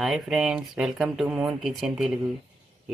Hi friends, welcome to moon kitchen Telugu.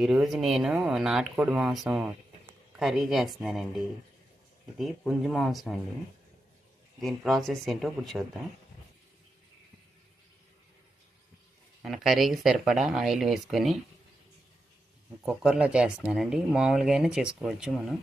ఈరోజు నేను నాటుకోడి మాంసం కర్రీ చేస్తున్నానండి. ఇది పుంజు మాంసం అండి. దీని ప్రాసెస్ ఏంటో ఇప్పుడు చూద్దాం. మన కర్రీకి సరిపడా ఆయిల్ వేసుకొని కుక్కర్లో చేస్తున్నానండి. మామూలుగా అయినా చేసుకోవచ్చు మనం.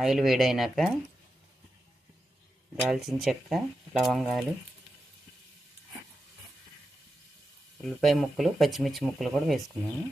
ఆయిల్ వేడైనాక దాల్చిన చెక్క, లవంగాలు, ఉల్లిపాయ ముక్కలు, పచ్చిమిర్చి ముక్కలు కూడా వేసుకున్నాను.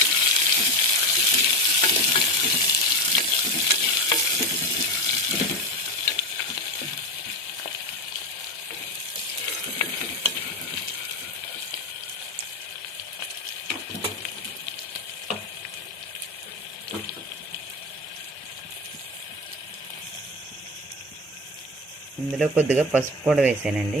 ఇందులో కొద్దిగా పసుపు కూడా వేసానండి.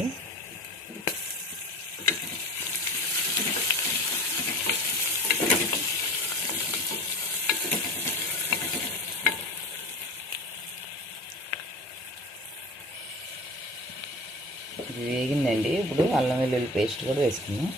ఇది వేగిందండి. ఇప్పుడు అల్లం వెల్లుల్లి పేస్ట్ కూడా వేసుకున్నాం.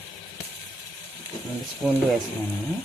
2 స్పూన్లు వేసుకున్నాను.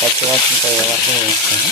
పచ్చివాసన పోయే వరకు వేస్తాను.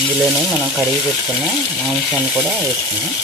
ఇందులోనే మనం కడిగి పెట్టుకున్న మాంసాన్ని కూడా వేసుకున్నాం.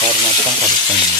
వారు మొత్తం కలుపుకున్నాం.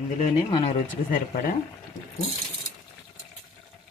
ఇందులోనే మన రుచికి సరిపడా ఉప్పు,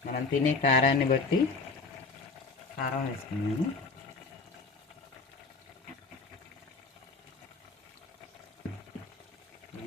మనం తినే కారాన్ని బట్టి కారం వేసుకున్నాము.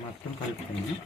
మొత్తం కలుపుకున్నాం.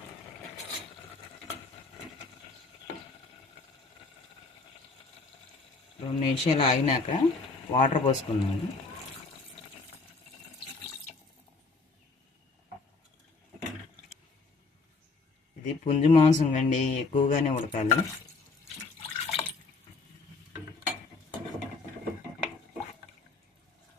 రెండు నిమిషాలు ఆగినాక వాటర్ పోసుకున్నాము. ఇది పుంజు మాంసం అండి, ఎక్కువగానే ఉడకాలి.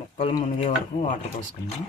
ముక్కలు మునిగే వరకు వాటర్ పోసుకుందాం.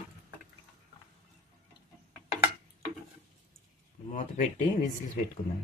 మూత పెట్టి విజిల్స్ పెట్టుకుందాం.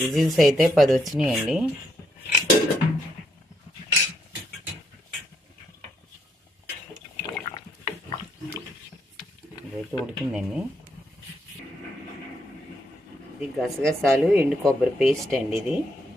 విజిల్స్ అయితే 10 వచ్చినాయండి. ఇదైతే ఉడికిందండి. ఇది గసగసాలు, ఎండు కొబ్బరి పేస్ట్ అండి. ఇది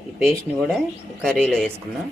ఈ పేస్ట్ని కూడా కర్రీలో వేసుకుందాం.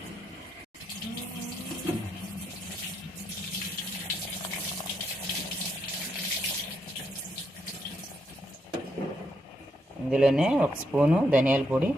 ఇందులోనే 1 స్పూను ధనియాల పొడి,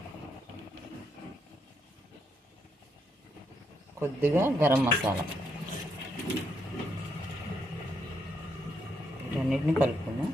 కొద్దిగా గరం మసాలా, వీటన్నిటిని కలుపుకుందాం.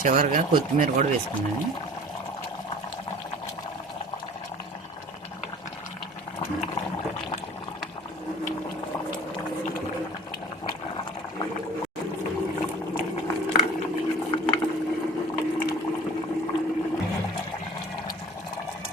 చివరిగా కొత్తిమీర కూడా వేసుకున్నాను.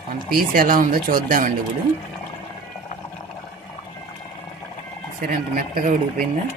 మన పీస్ ఎలా ఉందో చూద్దామండి. ఇప్పుడు సరే, అంత మెత్తగా ఉడికిపోయిందా?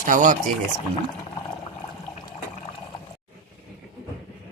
స్టవ్ ఆఫ్ చేసేసుకున్నాం.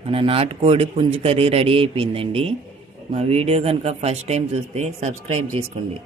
మన నాటుకోడి పుంజు కర్రీ రెడీ అయిపోయిందండి. మా వీడియో కనుక ఫస్ట్ టైం చూస్తే సబ్స్క్రైబ్ చేసుకోండి.